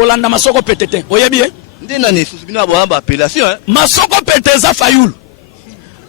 kolanda masoko petete oyebi ndena ne susbina ba appellation masoko pete za Fayulu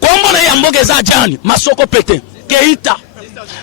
kombo na yamboka eza Adjani masoko pete Keita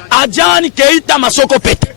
Adjani Keita masoko pete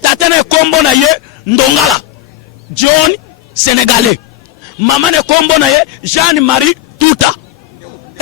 tatene kombo na ye Ndongala John Sénégalais mama ne kombo na ye Jeanne Marie Tuta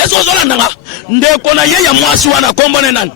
ezo zola nanga ndeko na ye ya mwasi wana kombo na nani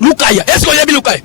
Lukaya esko yebi Lukaya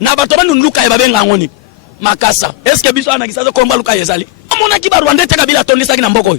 na bato bandu Lukaya babenga ngoni makasa eske biso ana kisazo komba Lukaya ezali amona ki ba Rwanda te kabila tondisa ki na mboko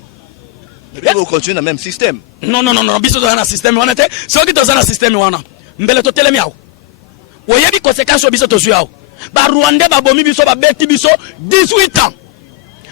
mais vous continuez dans le même système non biso dans un système wana te soki to dans un système wana mbele to telemi awo oyebi conséquence biso to suyawo ba Rwanda ba bomi biso ba beti biso 18 ans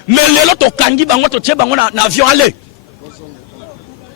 mais lelo to kangi bango to tie bango na avion aller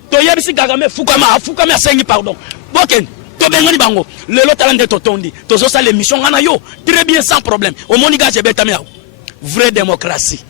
to yebisi Kagame fukama asengi pardon boken to bengani bango lelo talande to tondi to zo sa l'émission ngana yo très bien sans problème au moniga je betami awo vraie démocratie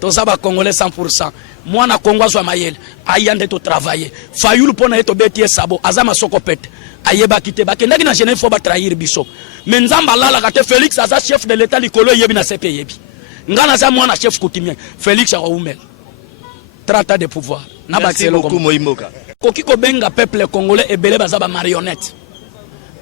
to zaba congolais 100% moi na Congo zo mayele ayande to travailler Fayulu pona to beti sabo azama soko pete ayeba kite bakendaki na Genève fo ba trahir biso mais nzamba lala kate Félix aza chef de l'état likolo yebi na CP yebi ngana za mwana chef coutumier Félix Aoumel 30 ans de pouvoir na bakelo Moïmoka koki ko benga peuple congolais ebele baza ba marionnette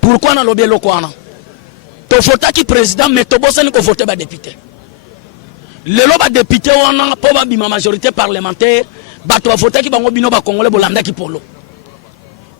pourquoi na lobby lokwana to fotaki président mais to bosani ko voter ba député lelo ba député wana po ba bima majorité parlementaire bato ba votaki bango bino ba congolais bolandaki polo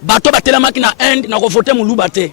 bato batelamaki na Inde na ko voter muluba te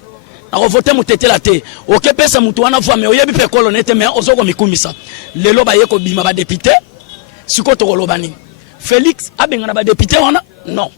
na ko voter mutetela te oke pesa mutu wana voix mais oyebi pe kolonete mais ozoko mikumisa lelo ba yeko bima ba député siko to kolobani Félix abengana ba député wana non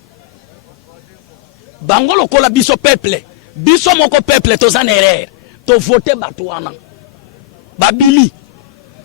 bango lokola biso peuple biso moko peuple to zanerere to voter bato wana babili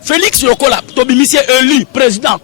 Félix lokola to bimisie élu président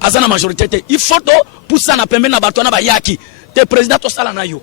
azana majorité te il faut to poussa na pembe na bato wana bayaki te président to sala na yo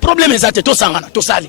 problème ezate to sangana to sali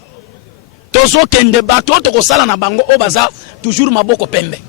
to zo kende bato to ko sala na bango o baza toujours maboko pembe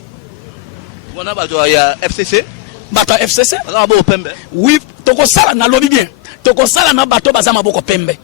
wana bato ya FCC bato FCC baza maboko pembe oui to ko sala na lobi bien to ko sala na bato baza maboko pembe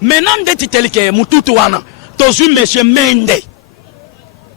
maintenant ndeti telike mututu wana to zu monsieur Mende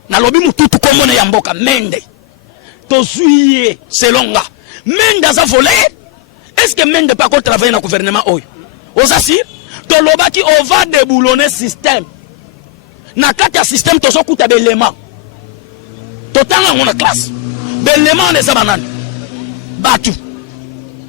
na lobi mututu komona ya mboka Mende to zuye selonga Mende aza volé est-ce que Mende pas qu'on travaille dans gouvernement oyo osasi to lobaki on va déboulonner système na kati ya système to sokuta belema to tanga ngona classe belema ne sabanani batu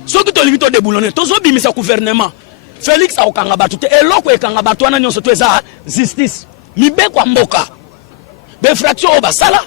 soki to limito déboulonner to zo bimisa gouvernement Félix aokanga batu te eloko ekanga batu wana nyonso to eza justice mibeko mboka be fraction o basala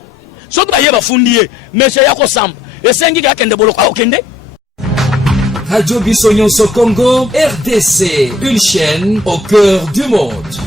soki ba yeba fundiye monsieur yako samba esengi ka kende boloko akende Radio Bissonyonso Congo RDC, une chaîne au cœur du monde.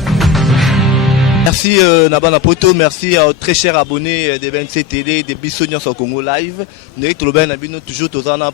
Merci Nabana Poto, merci à très chers abonnés de BNC Télé, de Bissonyonso Congo Live. Nous sommes toujours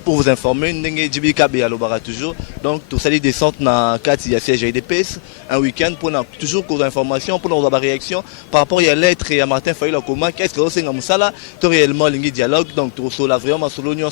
pour vous informer. Nous sommes toujours. Donc, tout ça, descente dans 4 siège IDPS, un week-end pour toujours des informations, pour nos réactions par rapport à la lettre et à Martin Fayulu comment qu'est-ce que c'est Moussala, tout réellement le dialogue. Donc, tout ça, vraiment, sur l'Union,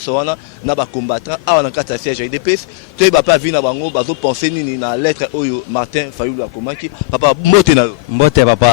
n'a pas combattant, à 4 siège IDPS. Tu n'as pas vu Nabango, bazo penser ni na lettre Oyo Martin Fayulu comment qui papa Mbote papa.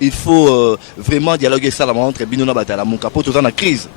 Il faut vraiment dialoguer ça entre Binona Batala Muka pour tout en crise.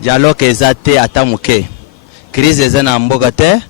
Dialogue ezate atamuke. Crise ezana mbogate.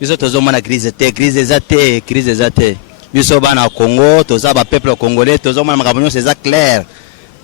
Biso tozoma na crise ezate, crise ezate. Biso bana Congo, toza ba peuple congolais, tozoma na makabonyo c'est clair.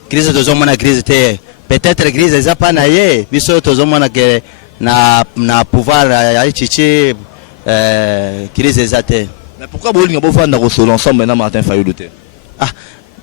Crise tozoma na crise te. Peut-être crise ezapa na ye. Biso tozoma na que na pouvoir ya chichi crise ezate. Mais pourquoi vous voulez faire l'ensemble maintenant Martin Fayulu? Ah,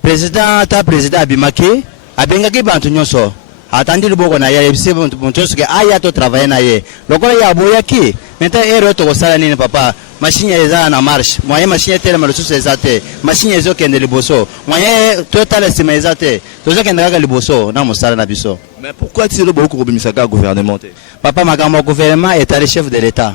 président Abimaki, Abengaki Bantu Nyonso. Attendez le bon na ya bise bontoso ke aya to travailler na ye. Lokola ya boyaki, maintenant ero to sala nini papa. Machine eza na marche. Moyen machine tele malusu ezate. Machine ezo kende liboso. Moyen total sima ezate. Tozo kende ga liboso na mosala na biso. Mais pourquoi tu le beaucoup kobimisaka gouvernement? Papa makambo gouvernement est le chef de l'état.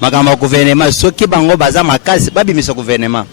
Magamba gouvernement soki bango baza makasi babimisa gouvernement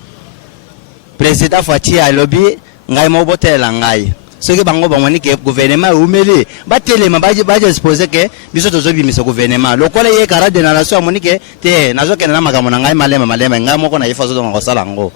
président Fati a lobby ngai mo botela ngai soki bango bamoni ke gouvernement umeli batelema baje exposer ke biso tozobimisa gouvernement lokola ye karade na nation amoni ke te nazo kena makambo na ngai malema ngai moko na yefa zo ngosala ngo.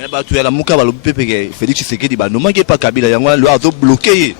Mais bah tu es la mouka balo pepe Félix Tshisekedi ba no manque pas Kabila yango lo azo bloqué.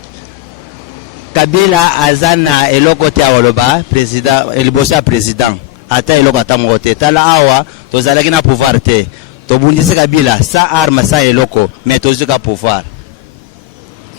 Kabila azana eloko te awoloba président eliboso ya président ata eloko ata moko te tala awa tozalaki na pouvoir te tobundisi Kabila sa arme sa eloko mais tozwi ka pouvoir.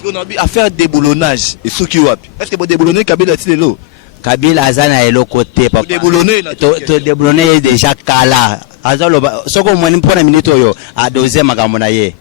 On a à faire déboulonnage et ceux qui wapi. Est-ce que vous déboulonner Kabila tilelo? Kabila azana eloko te papa. Déboulonner to déboulonner déjà kala. Azaloba soko mwani mpona minute oyo a deuxième makambo na ye.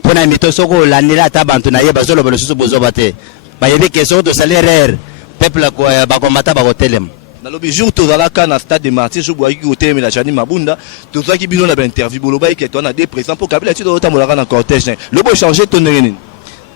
Mpona minute soko landela ata bantu na ye bazoloba lisusu bozoba te. Bayebi keso to salaire peuple ko bakomata bakotelema. Dans le jour tozalaka na stade de Martyrs je bois ki hotel la Jani Mabunda tozaki bino na interview boloba ke to na des présents pour Kabila tu dois tamolaka na cortège. Le bo changer ton nini.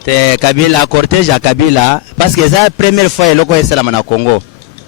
Te Kabila cortège à Kabila parce que c'est la première fois eloko esala na Congo.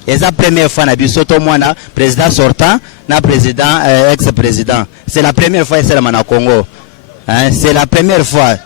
C'est la première fois na biso to mwana président sortant na président ex-président. C'est la première fois esala na Congo. Hein, c'est la première fois.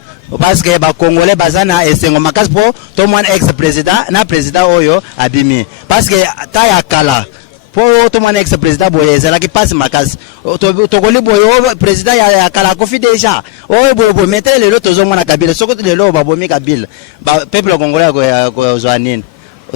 Parce que ba Congolais bazana esengo makasi po to mwana ex-président na président oyo abimi. Parce que ta ya kala po to mwana ex-président boye ezala ki passe makasi. To koli boye président ya kala kofi déjà. Oyo boye mettre lelo tozo mwana Kabila soko lelo ba bomi Kabila. Ba peuple congolais ko zoanine.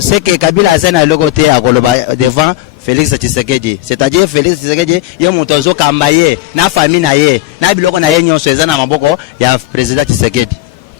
C'est que Kabila azana loko te akoloba devant Félix Tshisekedi. C'est-à-dire Félix Tshisekedi yo mutozo kambaye na famille na ye na biloko na ye nyonso ezana maboko ya président Tshisekedi.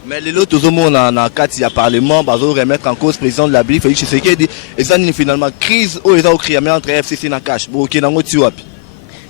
Mais les autres na kati ya parlement bazo remettre en cause président de la République Félix Tshisekedi et ça finalement crise au eza okriame entre FCC na cash. Bo kinango ti wapi?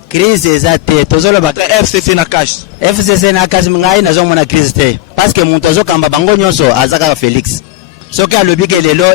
Crise ezate tozolo ba FCC na cash. FCC na cash ngai nazo mona crise te parce que mutozo kamba bango nyonso azaka Félix. Soki alobi ke lelo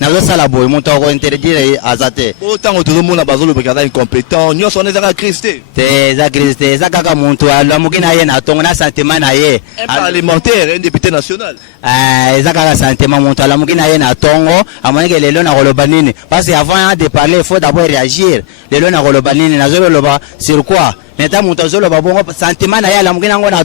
nazo sala boy monto ko interdire azate autant tout le monde a besoin de regarder incompétent nous on est dans la crise te za crise te za kaka monto ala mukina ye na tongo na sentiment na ye un parlementaire un député national za kaka sentiment monto ala mukina ye na tongo amoneke lelo na koloba nini parce que avant de parler il faut d'abord réagir lelo na koloba nini nazo loba sur quoi neta monto zo loba bongo sentiment na ye ala mukina ngo na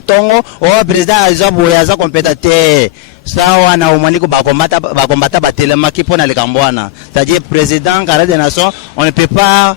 tongo o président azabu ya za compétent te sawa na umani ko bakombata batelemaki pona lekambwana. C'est-à-dire président carré des nations, on ne peut pas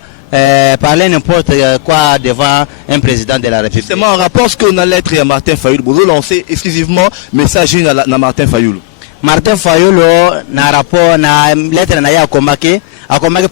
parler n'importe quoi devant un président de la République. Justement en rapport ce qu'on a lettre à Martin Fayulu, vous lancez exclusivement message na Martin Fayulu. Martin Fayulu na rapport na lettre na ya akomaki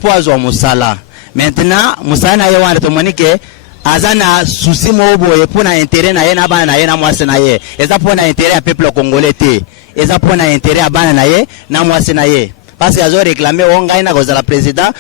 po azwa musala. Maintenant musala na ye wana tomonike azana souci mo boye pona intérêt na ye na bana na ye na mwasi na ye. Eza pona intérêt ya peuple congolais te. Eza pona intérêt ya bana na ye na mwasi na ye. Parce que azo réclamer ongai na kozala président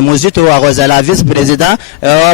muzito wa kozala vice président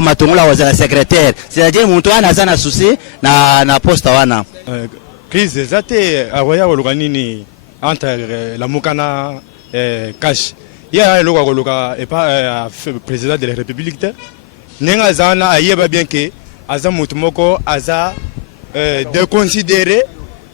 matungula kozala secrétaire. C'est-à-dire muntu ana azana souci na poste wana. Crise ezate aroya kolukanini entre la mukana cash. Ya lokwa koluka et pas président de la République te. Nenga zana ayeba bien que aza mutu moko aza déconsidéré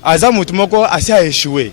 aza mutu moko asa échoué.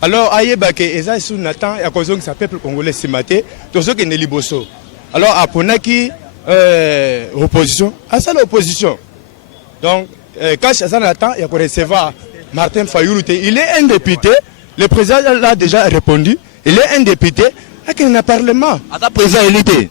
Alors ayeba que eza sous Nathan ya kozong sa peuple congolais se maté tozo ke ne liboso. Alors aponaki opposition asa l'opposition. Donc cash asa Nathan ya ko recevoir Martin Fayulu te il est un député, le président l'a déjà répondu, il est un député à quel parlement ata président élité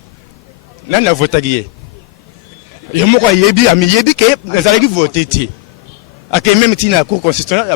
nana votagié. Il m'a dit que les allez voter. À même si la Cour constitutionnelle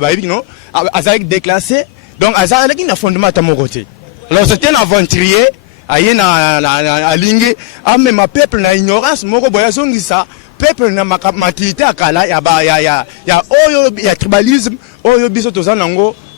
a déclassé, donc il y a un fondement à mon côté. Alors c'est un aventurier, il y a un ligne, même un peuple n'a ignorance, mon ça, peuple n'a pas maturité à Kala, il y a tribalisme, il y a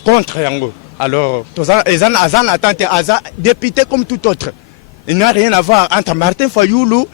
contre Yango. Alors, ils ont attenté à député comme tout autre. Il n'y a rien à voir entre Martin Fayulu.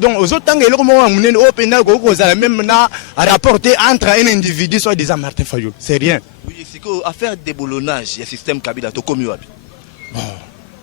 Donc, aux autres temps, il même à rapporter entre un individu, soit disant Martin Fayulu. C'est rien. Oui, c'est qu'affaire de déboulonnage, il y a système Kabila, tu comme bon,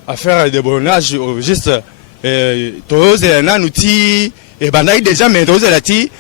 affaire de déboulonnage, juste, tous un outil, et ben déjà, mais tous les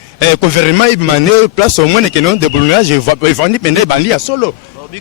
gouvernement, il m'a place au moins que non déboulonnage, il va dire que Bandi à solo.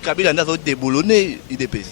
Kabila n'a pas déboulonné, il dépêche.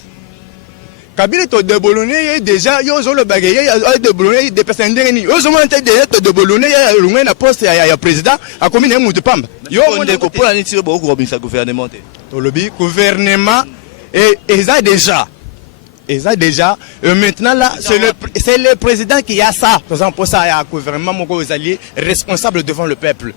Kabila to déboulonné déjà yo zo le bagaye a déboulonné des personnes ndengeni yo zo monte déjà to déboulonné ya lunga na poste ya président a commis na mutu pamba yo on de ko la ni tiro bo ko robinsa gouvernement to lobby gouvernement et ça déjà maintenant là c'est le président qui a ça par exemple pour ça ya gouvernement moko aux alliés responsable devant le peuple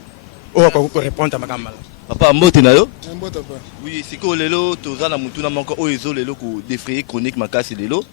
oyo répondre à makambo malamu. Papa mbote na yo? Mbote pa. Oui, siko lelo toza na mutu na moko oyo ezo lelo ko défrayer chronique makasi lelo.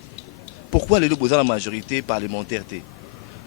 Pourquoi lelo boza la majorité parlementaire te?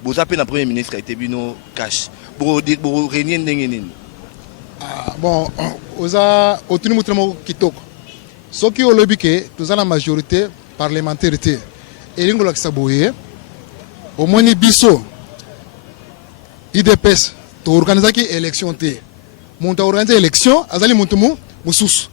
Boza pe na premier ministre a été bino cash. Bo régner ndenge nini? Bon, oza otuni mutu na moko kitoko. Soki olobi ke toza na majorité parlementaire te. Elingo la kisaboye. Omoni biso IDPS to organiser ki élection te. Monta organiser élection azali muntu mususu.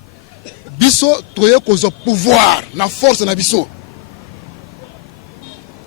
Biso toye kozo pouvoir na force na biso.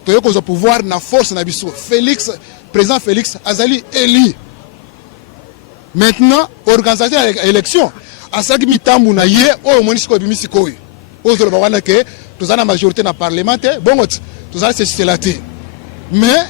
Toye kozo pouvoir na force na biso. Félix, président Félix azali élu. Maintenant organisation élection asaki mitambu na ye o moni siko bimisi koyi. Ozolo ba wana ke tozana majorité na parlementaire bongo tozala c'est la te. Mais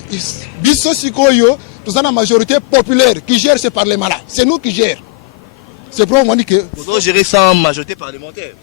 biso sikoyo nous avons la majorité populaire qui gère ce parlement-là. C'est nous qui gérons. C'est pour moi que... Vous devez gérer sans majorité parlementaire.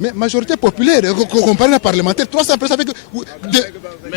Mais majorité populaire, comparé à la parlementaire, 300 personnes avec...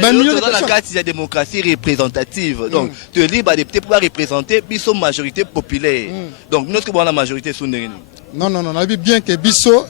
Mais nous, dans la carte, il y a démocratie représentative. Donc, tu es libre de pouvoir représenter Bisso majorité populaire. Donc, nous, avons la majorité sous nous. Non, on a vu bien que Bisso,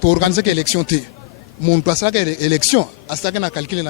pour organiser l'élection, mon place à l'élection, à ce qu'on a calculé,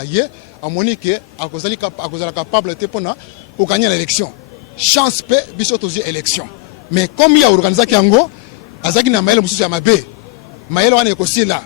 à mon que à cause de la capacité pour gagner l'élection. Chance peut Bisso aux élections. Mais comme il y a organisé Kiango, à ce qu'on a maël Moussou Yamabé, maël on est aussi là.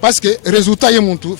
Parce que résultat est mon tout.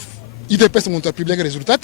IDPS monte public résultat,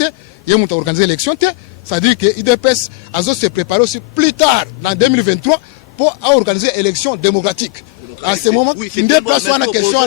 il monte organiser l'élection, ça veut dire que IDPS a se préparer aussi plus tard, en 2023, pour organiser l'élection démocratique. À ce moment, une des personnes en question.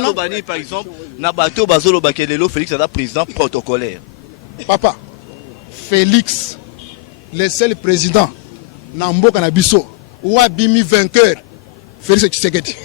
Par exemple, Nabato Bazolo Bakelelo, Félix est président protocolaire. Papa, Félix, le seul président, Nambo Kanabiso, ou Abimi vainqueur, Félix Tshisekedi.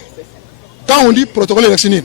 Quand on dit protocole électionnel,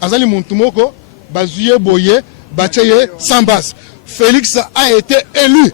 Azali Montumoko, Bazouye Boye, Batcheye, sans base. Félix a été élu.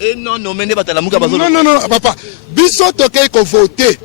Et non, non, papa. Biso Tokei ko voté.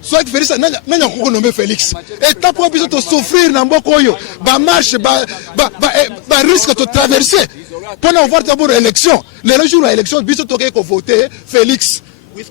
Soit Félix n'a pas nommé Félix. Et tant pour Biso to souffrir dans Bokoyo, ba marche, ba risque de traverser. Pendant voir d'abord l'élection. Le jour de l'élection, Biso Tokei ko voté Félix.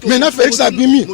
Maintenant Félix a bimi.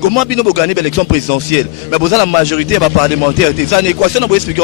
Comment Bino va gagner l'élection présidentielle? Mais vous avez la majorité parlementaire. C'est une équation pour expliquer.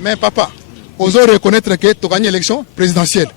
Mais papa, on doit reconnaître que tu as gagné l'élection présidentielle.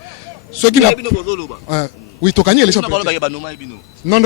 Ce qui n'a oui, tu as gagné l'élection présidentielle. Non.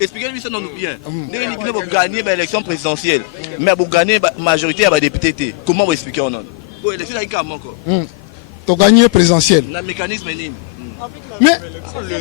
Expliquez-nous bien. Vous gagnez l'élection présidentielle, mais vous gagnez la majorité à la députée. Comment vous expliquez? Tu as gagné présidentielle. Le mécanisme est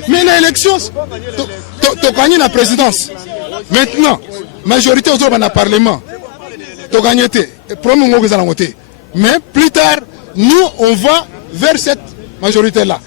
mais l'élection, tu as gagné la présidence. Maintenant, majorité aux autres dans le Parlement. Tu as gagné. Premier mot que vous allez voter. Mais plus tard, nous, on va vers cette majorité-là.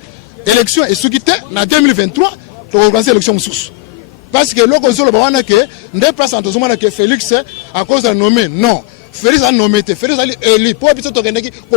L'élection est souhaitée en 2023 pour organiser l'élection sous. Parce que l'autre chose, c'est que Félix, à cause de la nommé, non. Félix a nommé, Félix a élu. Pour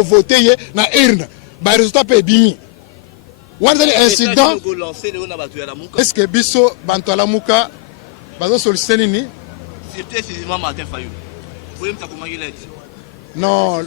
voter dans l'urne. Le résultat peut être bimi. Incident. Est-ce que Bisso Bantalamuka va solliciter Nini? Martin Fayou. Non,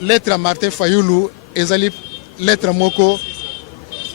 lettre à Martin Fayoulou, ezali lettre moko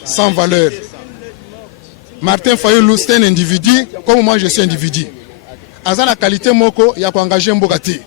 sans valeur. Martin Fayoulou, c'est un individu, comme moi je suis individu. À la qualité moko, il y a engagé Mbogati.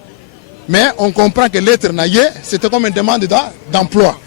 Mais on comprend que lettre naïe, c'était comme une demande d'emploi.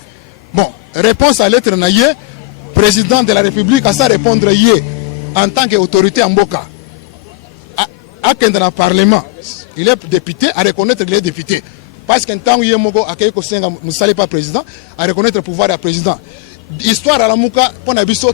Bon, réponse à lettre naïe, président de la République a ça répondre hier en tant qu'autorité en Mboka. À dans le Parlement, il est député, à reconnaître qu'il est député. Parce qu'en tant que pas président, à reconnaître le pouvoir du président. Histoire à la Mouka, pour Nabiso,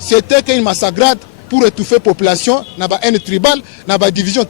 c'était une massacrade pour étouffer la population, n'a pas haine tribale, n'a pas division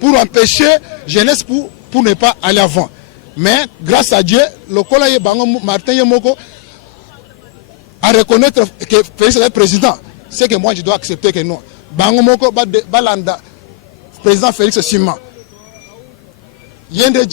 pour empêcher la jeunesse pour ne pas aller avant. Mais grâce à Dieu, le collègue Martin Yemoko à reconnaître que Félix est président. C'est que moi je dois accepter que non. Bango Moko Balanda, président Félix Sima. Yende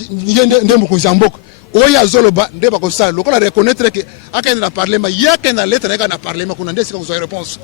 Mukuzambok. Oya Zoloba, Ndeba Kosa, le collègue reconnaître que Aken n'a parlé, mais il y a qu'un lettre n'a parlé, mais qu'on a dit que vous avez réponse.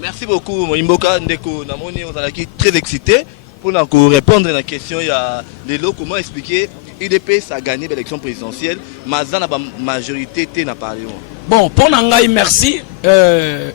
Merci beaucoup, Mboka Ndeko Namoni, on est très excité pour nous répondre à la question. Il y a les lots, comment expliquer. IDPS a gagné l'élection présidentielle, mais la majorité n'a pas parlé. Bon, pour Nangaï, merci.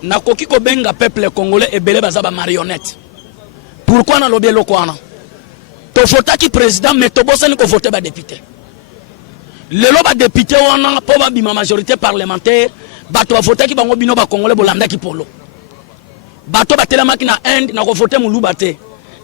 Nakoki ko benga peuple congolais et belé bazaba marionnette. Pourquoi na lobby lokwana? To vota ki président mais to bossa ni ko voter ba député. Le loba député wana po ba bima majorité parlementaire, ba to voter ki bango bino ba congolais bolanda ki polo. Ba to ba telema ki na end na ko voter mu lubate.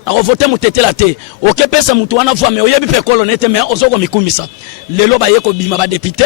Na ko voter mu tetela te. OK pesa mutu wana voix mais oyebi pe kolonete mais ozoko mikumisa. Le loba ye ko bima ba député.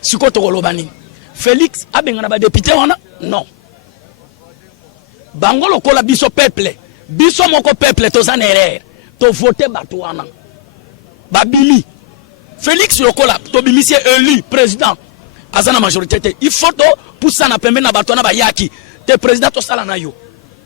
Siko to kolobani. Félix abengana ba député wana non bango lokola biso peuple biso moko peuple to zanerere to voter bato wana babili Félix lokola to bimisi élu président azana majorité te il faut to poussa na pembe na bato na bayaki te président to sala na yo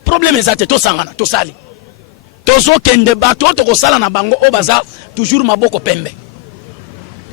problème ezate to sangana to sali to zo kende bato to ko sala na bango o baza toujours maboko pembe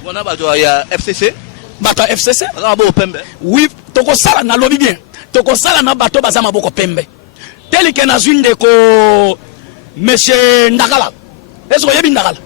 wana bato ya FCC bato FCC abo pembe oui toko sala na lobby bien toko sala na bato baza maboko pembe tel que na zunde ko monsieur Ndagala est-ce que yebi Ndagala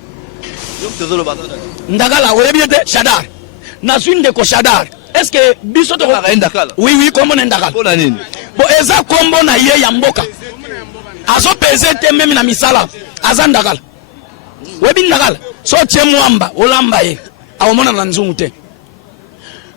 Ndagala oyebi te Shadar na zunde ko Shadar est-ce que biso toko Ndagala oui kombo na Ndagala bona nini bo eza kombo na ye ya mboka azo peze te même na misala aza Ndagala oyebi Ndagala so tie mwamba olamba ye awomona na nzungu te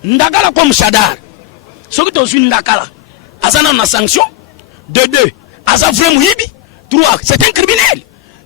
Ndagala comme Shadar. Ce que tu as Ndagala, Azana na sanction. De deux, Aza vraiment yibi. Trois, c'est un criminel.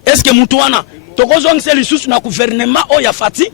Est-ce que Moutouana, Tokozong c'est le sous na gouvernement o ya fati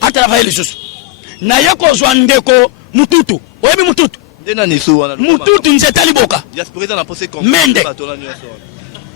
à travailler les sous. Nayako Zwandeko Mututu. Oyebi Mututu. Mututu nzetali boka. Mende.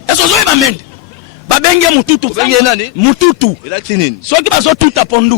Est-ce que vous avez Mende? Babenge Mututu. Mututu. Ce qui va se tout à Pondu.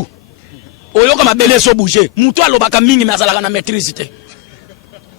Oyoka mabele so bouger mutu alobaka mingi mais azalaka na maîtrise te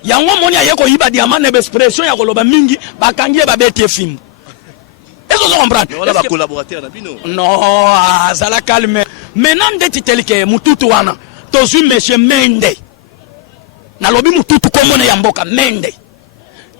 yango moni ayeko yiba diamant na expression ya koloba mingi bakangi ba bete film est-ce que vous comprenez on va collaborateur na bino non azala calme maintenant ndeti telike mututu wana tozu monsieur Mende na lobi mututu komona ya mboka Mende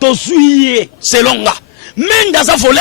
tozuye selonga Mende aza volé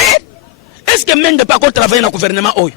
est-ce que Mende pas ko travailler na gouvernement oyo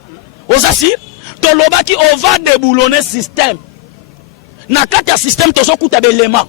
osasi to lobaki on va déboulonner système na kati ya système to sokuta belema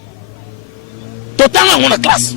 to tanga ngona classe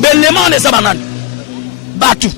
belema on eza banani batu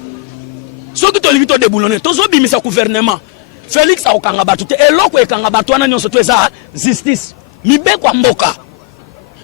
soki to lingi to déboulonner to zo bimisa gouvernement Félix akanga batu te eloko ekanga batu wana nyonso to eza justice mibe kwa mboka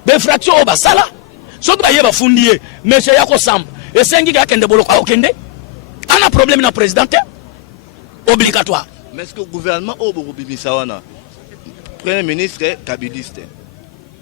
be fraction o basala soki ba yeba fundiye monsieur yako samba esengi ka kende boloko okende ana problème na président obligatoire. Mais est-ce que le gouvernement au Bourou-Bimisawana, Premier ministre est kabiliste,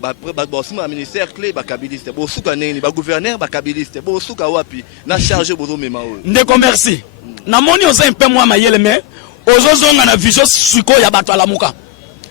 le ministère clé est kabiliste, le gouverneur est kabiliste, le wapi na chargé de mémoire. Ndeko merci. Na moni oza un peu moi mayele mais ozozonga na vision suko ya bato ala muka.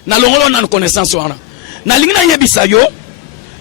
Na longolo na connaissance wana. Na lingina yebisa yo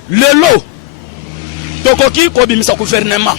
lelo tokoki ko bimisa gouvernement.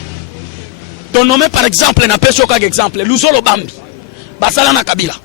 Ton nommé par exemple na peso ka exemple Luzolo Bambi. Basala na Kabila.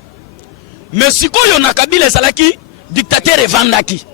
Mais si koyo na Kabila salaki dictateur evandaki.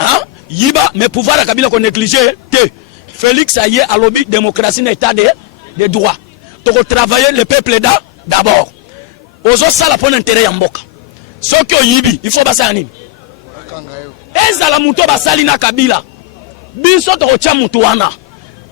Hein? Yiba mais pouvoir la Kabila ko négliger te. Félix aye à lobby démocratie na état de droit. To travailler le peuple d'abord. Ozo sala pour intérêt ya mboka. Soko yibi, il faut basa nini? Ezala muto basali na Kabila. Biso to tia mutu wana.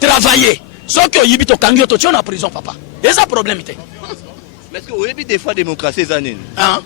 Travailler. Soko yibi to kangio to tia na prison papa. Eza problème te. Mais est-ce que vous avez des fois démocratie zanine? Hein?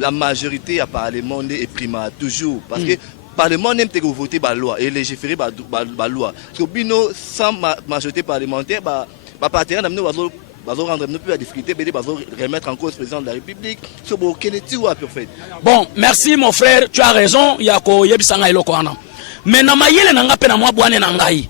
La majorité à parlement est primaire toujours parce que parlement n'aime pas voter la loi et légiférer la loi. Parce que bino sans majorité parlementaire bah partir d'amener bazo rendre nous plus la difficulté bazo remettre en cause le président de la République. So bo quel est tu fait? Bon, merci mon frère, tu as raison, yako yebisanga eloko wana. Mais na mayele nanga pe na mwa bwane na ngai.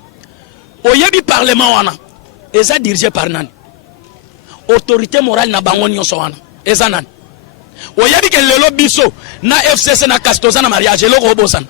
Oyebi parlement wana eza dirigé par nani? Autorité morale na bango nyonso wana eza nani? Oyebi ke lelo biso na FCC na Castoza na mariage eloko obosana.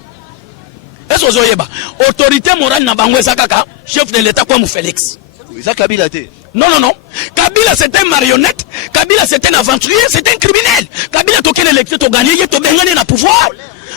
Est-ce que oyeba autorité morale na bango eza kaka chef de l'état comme Félix. Eza Kabila te. Non non non. Kabila c'était une marionnette, Kabila c'était un aventurier, c'était un criminel. Kabila token électeur to gagner to bengane na pouvoir.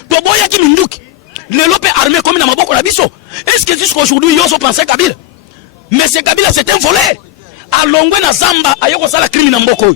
To boya ki minduki. Lelo pe armée comme na maboko na biso. Est-ce que jusqu'à aujourd'hui ils ont pensé Kabila? Mais c'est Kabila c'était un voleur. Alongwe na Zamba ayoko sala crime na mboko.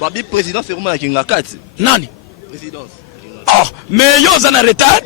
Babi président c'est vraiment la Kingakati. Nani? Présidence. Oh, mais yo za na retard.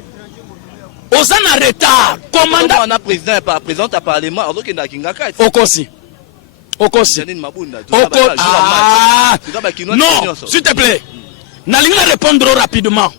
oza na retard commandant on a président par président à parlement alors qu'il n'a kinga kati okosi Janine Mabunda non s'il te plaît nalingi na répondre rapidement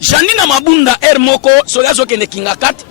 Janine Mabunda moko soyazo kene kinga kati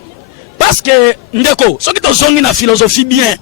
parce que ndeko soki tozongi na philosophie bien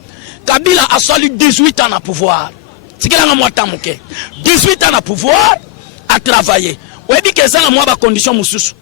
Kabila a sali 18 ans à pouvoir tikela nga mwata muke 18 ans à pouvoir à travailler oyebi ke za na mwa ba condition mususu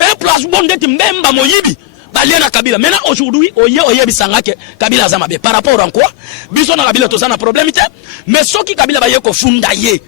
et place bon d'être mbemba moyibi balie na Kabila maintenant aujourd'hui oyebi sangake Kabila za mabe par rapport à quoi biso na Kabila tozana problème te mais soki Kabila ba yeko funda ye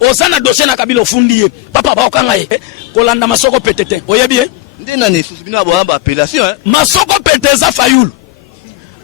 ozana dossier na Kabila fundi ye papa ba okanga ye kolanda masoko petete oyebi ndena ne susubina ba appellation masoko pete za Fayulu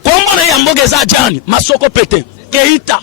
kombo na ya mboge za Ajani masoko pete Keita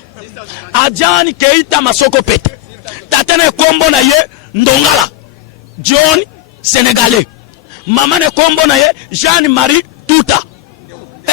Ajani Keita masoko pete tatene kombo na ye Ndongala John Sénégalais mama ne kombo na ye Jeanne Marie Tuta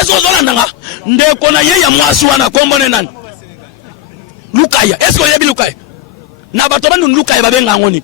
ezo zola ndanga ndeko na ye ya mwasi wana kombo ne nani Lukaya esko yebi Lukaya na bato bandu Lukaya babenga ngoni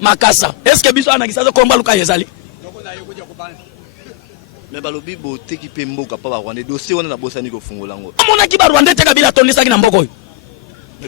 Makasa eske biso ana kisazo kombo Lukaya ezali mais balobi bote ki pe mboka pa ba Rwanda dossier wana na bosani ko fungola ngo amona ki ba Rwanda te Kabila tondisa ki na mboko yo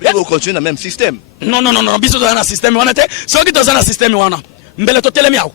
mais vous continuez dans le même système non biso dans un système wana te soki to dans un système wana mbele to telemi awo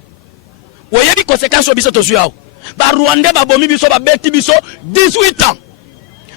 oyebi conséquence biso to zuyao ba Rwanda ba bomi biso ba beti biso 18 ans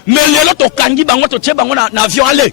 mais lelo to kangi bango to che bango na avion aller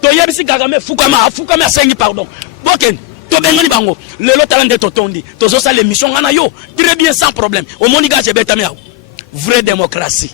to yebi si Kagame fukama sengi pardon boken to bengani bango lelo talande to tondi to zo sa l'émission ngana yo très bien sans problème au moniga je betami awo vraie démocratie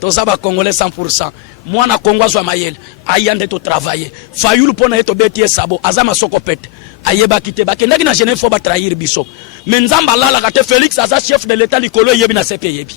to za ba congolais 100% moi na Congo zo mayele ayande to travailler Fayulu pona eto beti sabo azama soko pete ayeba kite bakendaki na Genève fo ba trahir biso mais nzamba lala kate Félix aza chef de l'état likolo yebi na CP yebi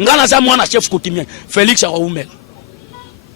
ngana za mwana chef coutumier Félix aoumela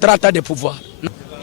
trata de pouvoir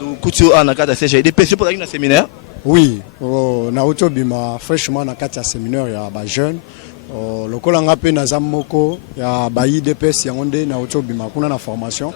to kutio ana kata CGD PC pour na séminaire oui na otobima fraîchement na kati ya séminaire ya ba jeune lokola nga pe na zamoko ya ba IDPS yango nde na otobima kuna na formation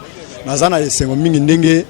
nazana esengo mingi ndenge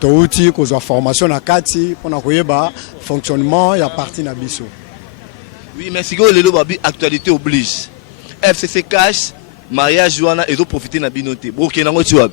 touti kozwa formation na kati pona koyeba fonctionnement ya parti na biso. Oui mais siko lelo babi actualité oblige FCC cash mariage wana ezo profiter na binote boke nango tiwa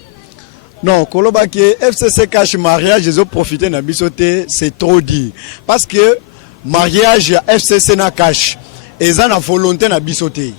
non koloba ke FCC cash mariage ezo profiter na biso te c'est trop dit parce que mariage ya FCC na cash eza na volonté na biso te.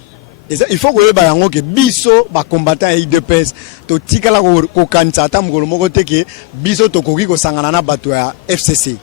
Il faut que yango ke biso ba combattant IDPS to tikala ko kanisa ata mukolo moko te ke biso to koki ko sangana na bato ya FCC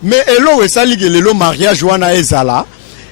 mais elo esali ke lelo mariage wana ezala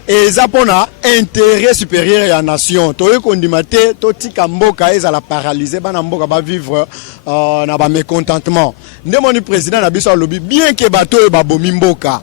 eza pona intérêt supérieur ya nation to ekondima te to tika mboka ezala paralysé bana mboka ba vivre na ba mécontentement ndemoni président na biso alobi bien que bato ba bomi mboka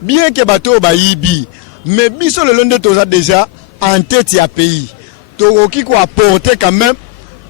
bien que bato ba yibi mais biso lelo nde toza déjà en tête à pays. Toki ko apporter quand même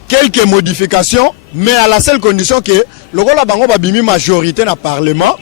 quelques modifications mais à la seule condition que lokola bango ba bimi majorité na parlement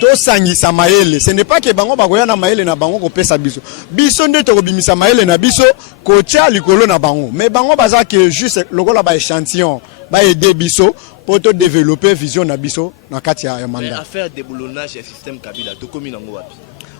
to sangisa maele ce n'est pas que bango ba koya na maele na bango ko pesa biso biso nde to bimisa maele na biso ko tia likolo na bango mais bango baza que juste lokola ba échantillon ba aider biso pour te développer vision na biso na kati ya mandat affaire déboulonnage du système Kabila to komi nango wapi.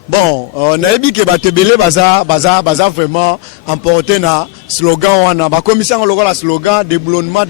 Bon, on a dit que Batebele baza vraiment emporté na slogan wana ba commission local la slogan déboulonnement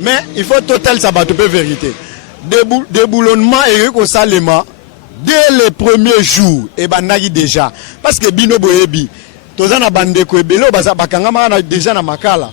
mais il faut total ça ba topé vérité déboulonnement et ko salema dès les premiers jours et banaki déjà parce que bino boyebi tozana bande ko ebelo baza bakanga na déjà na makala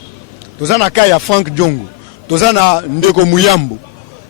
tozana kaya Frank Diongo tozana ndeko Muyambo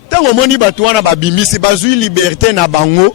tango moni batu wana babimisi bazui liberté na bango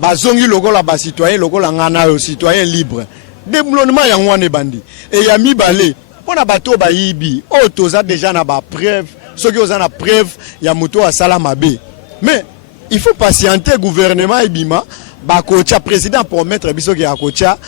bazongi lokola ba citoyen lokola ngana yo citoyen libre déboulonnement ya ngwane bandi et ya mibale pona bato ba yibi o toza déjà na ba preuve soki oza na preuve ya moto asala mabe mais il faut patienter gouvernement ebima ba kocha président promettre biso ki akocha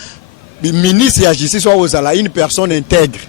ministre ya justice wa ozala une personne intègre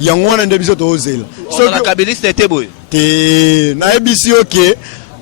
ya ngwana nde biso to ozela so na kabiliste était boy te na ebisi OK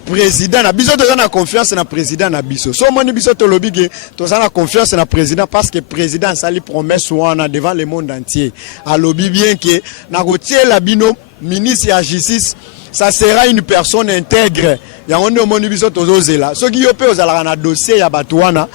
président na biso toza na confiance na président na biso so moni biso to lobi ke toza na confiance na président parce que président sali promesse wana devant le monde entier a lobi bien que na kotiela bino ministre ya justice ça sera une personne intègre yango nde moni biso tozozela soki yo pe ozalaka na dossier ya bato wana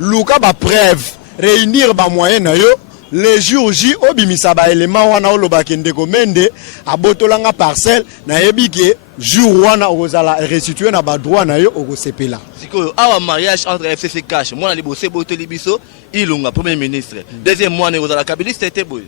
luka ba preuve réunir ba moyen na yo les jours J obimisa ba élément wana olobaki ndeko mende abotolanga parcelle na yebike jour wana ozala restituer na ba droit na yo okosepela. Sikoyo awa mariage entre FCC Cash moi na libosé botoli biso Ilunga premier ministre deuxième mois ozala kabiliste était boy.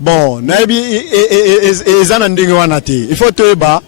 Bon na yebi ezana ndenge wana te il faut toyeba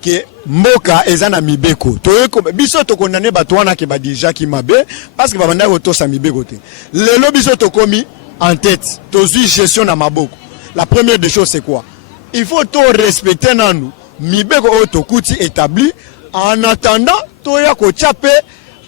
que mboka ezana mibeko toyeko biso to condamner bato wana ke ba déjà ki mabe parce que babanda ko tosa mibeko te lelo biso to komi en tête tozu gestion na maboko. La première des choses c'est quoi? Il faut tout respecter nanu mibeko otokuti établi en attendant toya ko tchape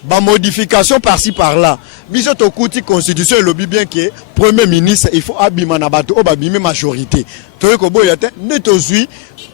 ba modification par-ci par-là. Biso tokuti constitution lobby bien que premier ministre il faut abima na bato obabime majorité. Toya ko boya te ne tozui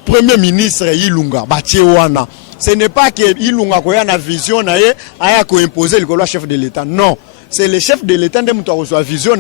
premier ministre Ilunga batie wana. Ce n'est pas que Ilunga ko ya na vision na ye aya ko imposer le chef de l'état. Non. C'est le chef de l'État de Mouta reçoit vision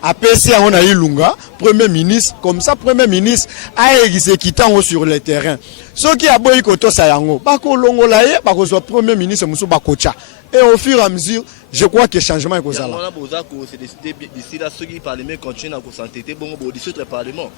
à PC on a Ilunga, premier ministre, comme ça premier ministre a exécuté sur le terrain. Ce qui a boy koto sayango, bako longo laye, bako reçoit premier ministre Moussou Bakocha. Et au fur et à mesure, je crois que changement est causal. On a besoin que c'est décidé d'ici là ceux qui parlement continuent à s'entêter bon pour dissoudre le parlement.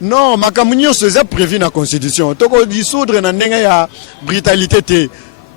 Non, makamunyo c'est prévu dans la constitution. Toko dissoudre na ndenge ya brutalité.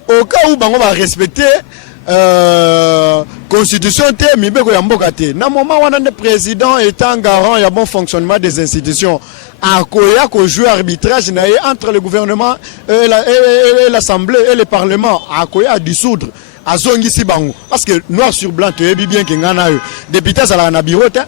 Au cas où bango va respecter constitution te mibeko ya mboka te na moment wana le président étant garant ya bon fonctionnement des institutions akoya ko jouer arbitrage na entre le gouvernement et l'assemblée et le parlement akoya dissoudre azongisi bango parce que noir sur blanc te yebi bien que ngana yo député sala na bureau te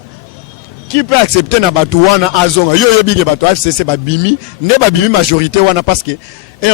qui peut accepter na bato wana azonga yo yebi ke bato FCC ba bimi ne ba bimi majorité wana parce que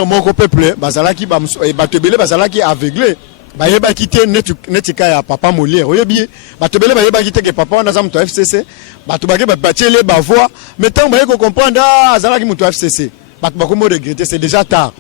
moko peuple bazalaki ba bato belé bazalaki aveuglé ba yeba kité netika ya papa Molière oyebi bato belé ba yeba kité ke papa wana za muto FCC bato ba ke ba batiele ba voix mais tant ba ko comprendre azalaki muto FCC bato ba ko mo regretter c'est déjà tard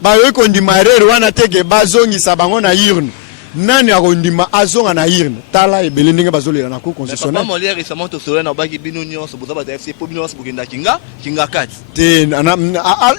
ba yo ko ndimare wana teke bazongi sa bango na urne nani akondima azonga na urne tala ebele ndenge bazolela na cour constitutionnelle papa Molière récemment to solo na baki bino nyonso boza bato FC po bino nyonso bokenda kinga 4 te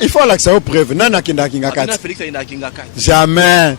il faut l'accès aux preuves nana kinga 4 Félix ina kinga 4 jamais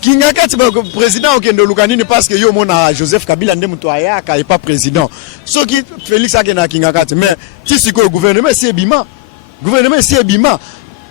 Kinga 4 président okendo lukanini parce que yo mona Joseph Kabila ndé muto ayaka et pas président soki Félix akena kinga 4 mais tisiko gouvernement c'est bima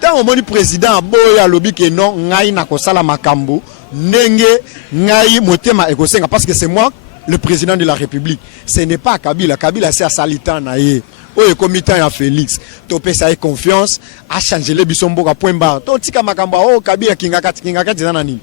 tant au moni président boya lobby que non ngai na kosala makambo ndenge ngai motema ekosenga parce que c'est moi le président de la République ce n'est pas Kabila c'est à salitan na ye oye comité ya Félix to pesa confiance a changer le bisombo ka point barre to tika makambo o Kabila kinga 4 zana nini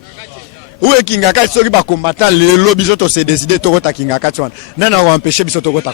oye kinga 4 soki ba combattant le lobby to se décider to kota kinga 4 wana nana wa empêcher biso to kota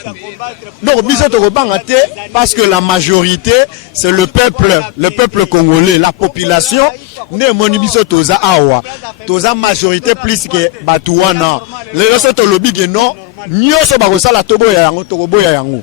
donc biso to banga te parce que la majorité c'est le peuple congolais la population ne moni biso toza awa toza majorité plus que batuana le reste to lobby que non nyoso ba kosala toboya yango to boya yango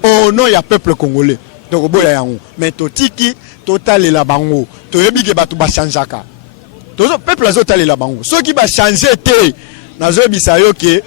oh non, il y a peuple congolais. Donc, mais totiki, total la bango. Toyebi ke batu ba chanjaka. Tozo peuple azotale la bango. Ceux qui va changer te, nazo bisayo ke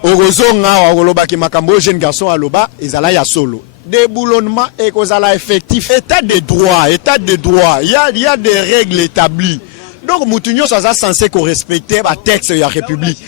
orozonga wa oloba ke makambo jeune garçon aloba ezala ya solo. Déboulonnement et kozala effectif. État de droit. Il y a des règles établies. Donc, Moutounio ça censé qu'on respecte le texte de la République.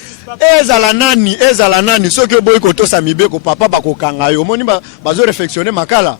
Ezala nani, ce que boy koto samibe ko papa bako kanga yo moni bazo réflexionner makala.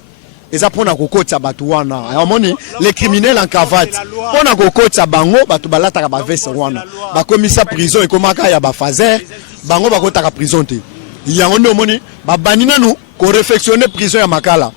Eza pona ko kotsa batu wana. Moni les criminels en cravate. Pona ko kotsa bango batu balata ka ba veste wana. Ba komisa prison e komaka ya ba fazer, bango bako taka prison te. Yango ndo moni ba banina nu ko réflexionner prison ya makala.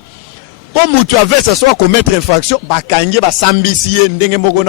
Comme mutu avait ce soit commettre infraction ba kange ba sambisi ndenge moko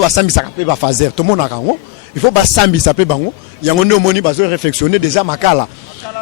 ba sambisa ka pe ba fazer to mona kango. Il faut pas sambisa pe bango yango ndo moni bazo réflexionner déjà makala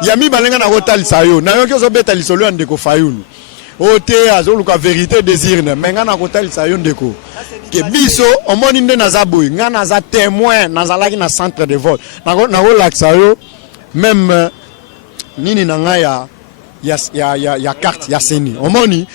yami balenga na hotel sayo na yo kezo beta lisolo ya ndeko Fayulu ote azoluka vérité désir na menga na hotel sayo ndeko ke biso omoni nde nazaboy ngana za témoin nazalaki na centre de vote na ko laxa yo même nini na nga ya carte ya seni omoni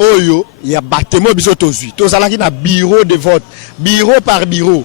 oyo ya batemo biso tozui tozalaki na bureau de vote bureau par bureau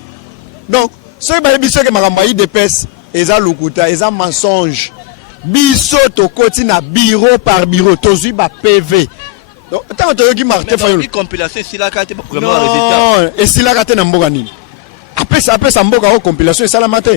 donc ce que biso ke makambo IDPS eza lokuta eza mensonge biso to koti na bureau par bureau tozui ba PV donc tant to yoki Martin Fayulu compilation sila kate vraiment résultat et sila kate na mboka nini après ça mboka o compilation sala matin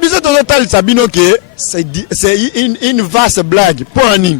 Biso total sabino que c'est une vaste blague pour anin.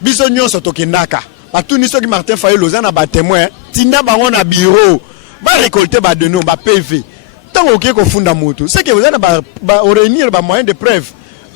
Biso nyonso tokendaka. Ba tout ni soki Martin Fayulu ozana ba témoin, tinda bango na bureau, ba récolter ba de nous ba PV. Tant OK ko funda moto, c'est que vous allez ba réunir ba moyen de preuve.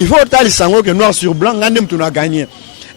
Il faut tal sango que noir sur blanc ngandem tu na gagné.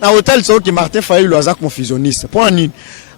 Na hôtel so que Martin Fayulu aza confusionniste. Pour anin.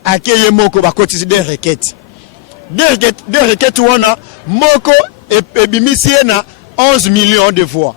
Akeye moko ba cotiser des requêtes. Des requêtes wana moko ebimisi na 11 millions de voix.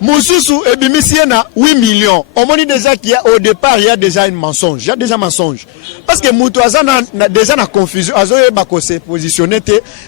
Moussousou ebimisi na 8 millions. On m'a dit déjà qu'il y a au départ il y a déjà un mensonge. Il y a déjà un mensonge. Parce que Moutouaza a déjà une confusion. Azo bako se positionner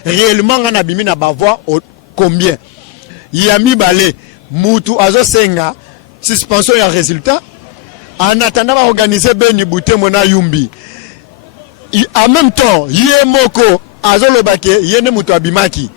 réellement na bimi na ba voix combien. Il y a mi balé Moutou azo senga suspension ya résultat. En attendant va organiser Beni Bouté mona Yumbi. En même temps, yé moko azo le baké yene Moutou abimaki.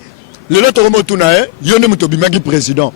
Le lot romotuna yene Moutou abimaki président.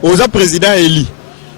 Oza président Eli.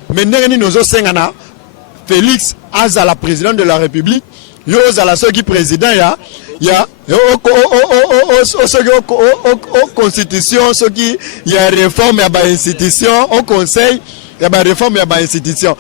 Maintenant nous ozo sengana Félix Azala président de la République. Yo Azala qui président ya au constitution ce qui y a réforme ya ba institution au conseil ya ba réforme ya ba institution.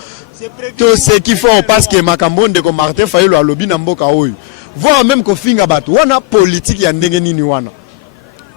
Tout ce qu'il faut parce que Makambonde ko Martin Fayulu alobi na mboka oyo. Voir même ko finga bato wana politique ya ndenge nini wana.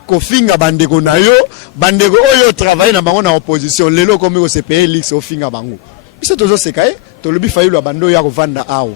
Ko finga bandeko na yo, bandeko oyo travailler na bango na opposition lelo comme ko CPE lix o finga bango. Biso tozo sekaye, to lobi Fayulu abando ya ko vanda awo.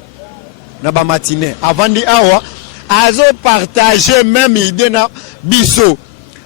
Na ba matinée, avandi awa azo partager même idée na biso.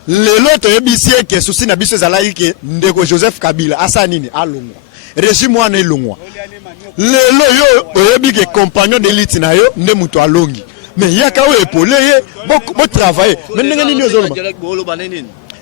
Lelo to yebisie ke souci na biso zalaki ke ndeko Joseph Kabila asa nini alongwa. Régime wana elongwa. Lelo yo oyebi ke compagnon d'élite na yo nde muto alongi. Mais yaka o epolé bo travailler. Mais ndenge nini ozoloba?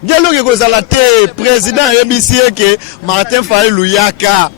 Dialogue ko zala te président yebisie ke Martin Fayulu yaka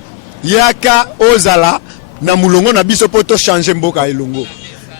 ozala na mulongo na biso poto changer mboka elongo.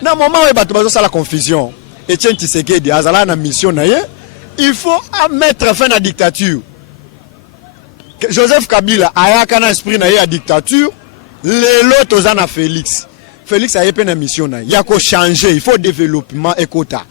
Na moment où bato bazo sala confusion. Etienne Tshisekedi azala na mission na ye, il faut mettre fin à la dictature. Joseph Kabila ayaka na esprit na ye à dictature, lelo tozana Félix. Félix a une mission na ya ko changer, il faut développement et quota.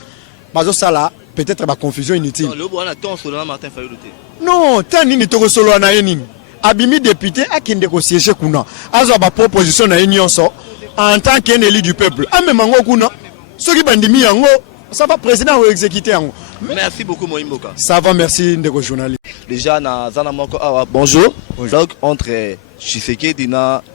Bazo sala peut-être ba confusion inutile. Non, le bona ton solo Martin Fayulu. Non, tant nini to solo na ye nini. Abimi député akinde ko siéger kuna. Azo ba proposition na union so en tant qu'un élu du peuple. A même ngo kuna. Ce qui bandimi yango, ça va président ou exécuter yango. Merci beaucoup Moïmboka. Ça va, merci ndeko journaliste. Déjà na zana moko awa bonjour. Donc entre Tshisekedi na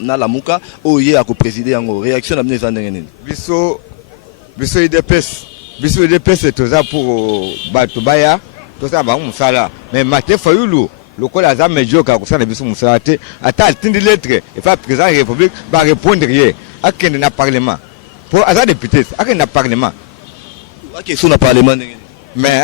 Lamuka oye ako présider yango réaction na mneza ndenge biso IDPS toza pour bato baya toza ba musala mais Martin Fayulu lokola aza medioka kusana biso musala te ata atindi lettre et fa président de la République va répondre hier akende na parlement pour aza député akende na parlement sur le parlement mais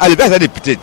à l'époque aza député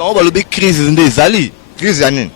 on va le crise des alliés crise anine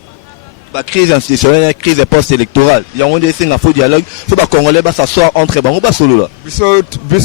la crise institutionnelle, crise post-électorale. Il y a un faux dialogue. Il faut que les Congolais s'assoient entre eux. Biso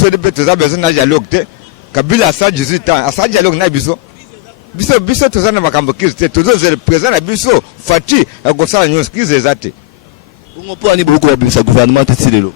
de besoin de dialogue. Kabila a 18 ans. A dialogue na biso. Biso toza na makambo crise. Tozo le président na biso Fati a gosala nyos crise ezate. On peut ani beaucoup de gouvernement tsilelo.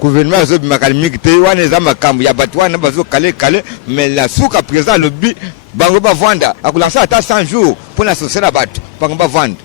Gouvernement zo bimakalimiki te wana za makambo ya batu wana bazo kale mais la souka président le bi bango ba vanda akulansa ata 100 jours pour la société na batu bango ba vanda.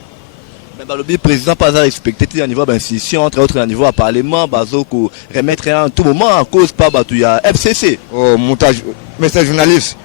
Le président pas à respecter à niveau d'institution, entre autres à niveau à parlement, bazoko remettre en tout moment en cause par Batouya FCC. Oh, montage, mais c'est journaliste.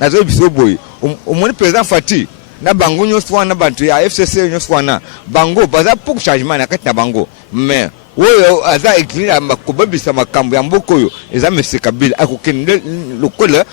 Nazo biso boy. Au moins le président Fati, na bango nyoswa na Batouya FCC nyoswa na bango baza pour changement na kati na bango. Mais oyo aza éclairé makobabisa makambo ya mboko yo, eza monsieur Kabila akokende lokola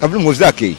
Kabila mozaki.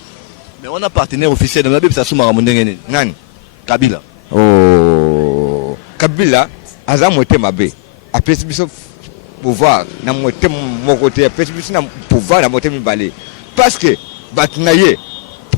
Mais on a partenaire officiel dans la Bible ça souma mondengene. Nani? Kabila. Oh, Kabila aza moté mabe. Apesi biso pouvoir na moté mon côté, apesi biso na pouvoir na moté mibale. Parce que batnaye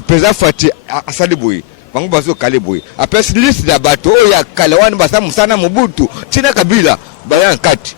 président Fati asali boy. Bango bazo kale boy. Apesi liste da bato ya kalawana basa musana Mobutu. Tina Kabila baya nkati.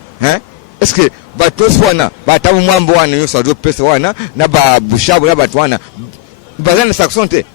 Est-ce que bato swana batamu mwambo wana yo sazo pesa wana na ba bushabu na bato wana bazana saxonte.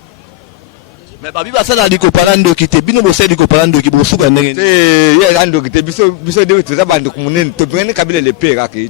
Mais babi basala liko parando kite bino bosai liko parando ki bosuka ndenge ye ando kite biso de toza bando kumunene to bengene Kabila le pera ke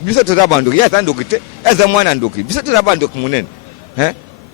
biso toza bando ya tando kite eza mwana ndoki biso toza bando kumunene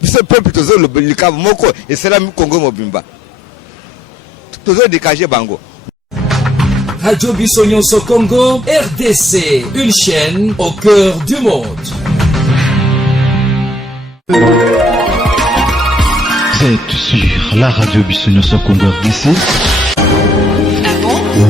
Ce peuple tozo le likabo moko et c'est la Congo mobimba. Tozo dégager bango. Radio Bissonyoso Congo, RDC, une chaîne au cœur du monde. Vous êtes sur la radio Bissonyoso Congo RDC.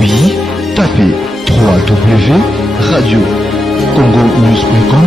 Oui, tapez www.radio-congo-news.com,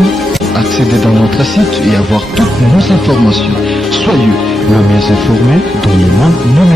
accédez dans notre site et avoir toutes nos informations. Soyez le mieux informé dans le monde numérique.